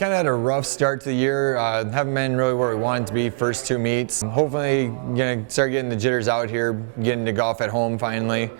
kind of had a rough start to the year. Haven't been really where we wanted to be first two meets. Hopefully gonna start getting the jitters out here, getting to golf at home finally.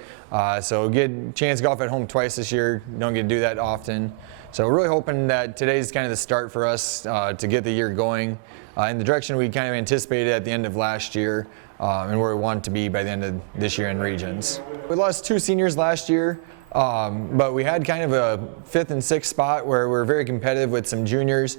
So get a chance to golf at home twice this year. Don't get to do that often. So really hoping that today's kind of the start for us to get the year going in the direction we kind of anticipated at the end of last year and where we want to be by the end of this year in regions. We lost two seniors last year. But we had kind of a 5th and 6th spot where we're very competitive with some juniors.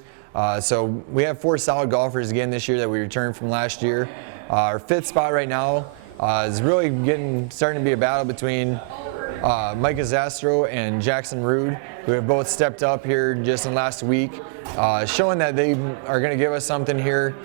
So we have 4 solid golfers again this year that we returned from last year. Our 5th spot right now is really starting to be a battle between Micah Zastro and Jackson Rude, who have both stepped up here just in the last week, showing that they are going to give us something here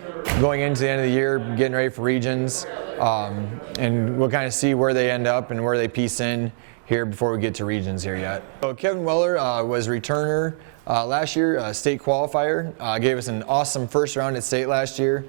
going into the end of the year, getting ready for regions. And we'll kind of see where they end up and where they piece in here before we get to regions here yet. So Kevin Weller was returner last year, state qualifier. Gave us an awesome first round at state last year.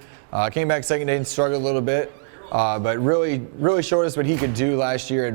Came back second day and struggled a little bit, but really showed us what he could do last year at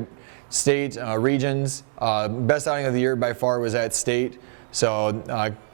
state, regions. Best outing of the year by far was at state. So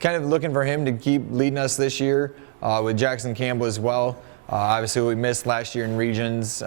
kind of looking for him to keep leading us this year with Jackson Campbell as well. Obviously we missed last year in regions.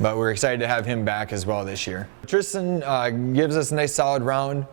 But we're excited to have him back as well this year. Tristan gives us a nice solid round.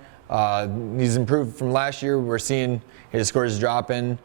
He's improved from last year. We're seeing his scores dropping.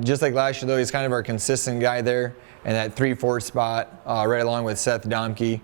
Just like last year though, he's kind of our consistent guy there in that 3-4 spot, right along with Seth Domke,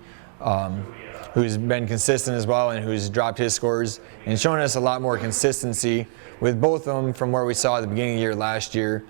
who's been consistent as well and who's dropped his scores and showing us a lot more consistency with both of them from where we saw at the beginning of the year last year,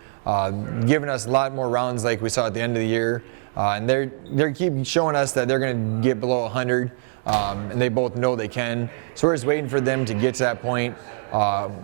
giving us a lot more rounds like we saw at the end of the year. And they keep showing us that they're going to get below 100, and they both know they can. So we're just waiting for them to get to that point.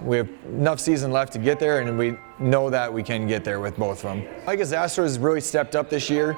We have enough season left to get there, and we know that we can get there with both of them. Micah Zastro has really stepped up this year.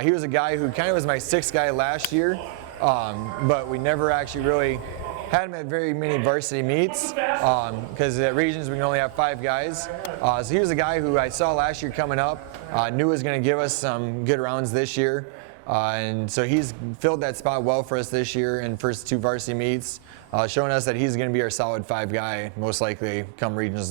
He was a guy who kind of was my 6th guy last year, but we never actually really had him at very many varsity meets because at regions we can only have 5 guys. So he was a guy who I saw last year coming up, knew was going to give us some good rounds this year. And so he's filled that spot well for us this year in first 2 varsity meets, showing us that he's going to be our solid 5 guy, most likely come regions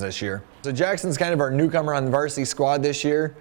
this year. So Jackson's kind of our newcomer on the varsity squad this year.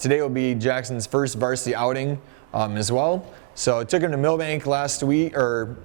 Today will be Jackson's first varsity outing as well. So took him to Millbank last week, or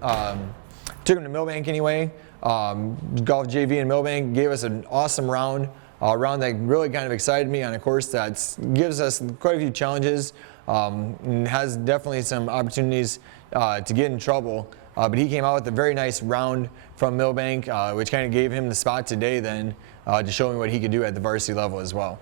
took him to Millbank anyway. Golf JV in Millbank gave us an awesome round. A round that really kind of excited me on a course that gives us quite a few challenges and has definitely some opportunities to get in trouble. But he came out with a very nice round from Millbank, which kind of gave him the spot today then to show me what he could do at the varsity level as well.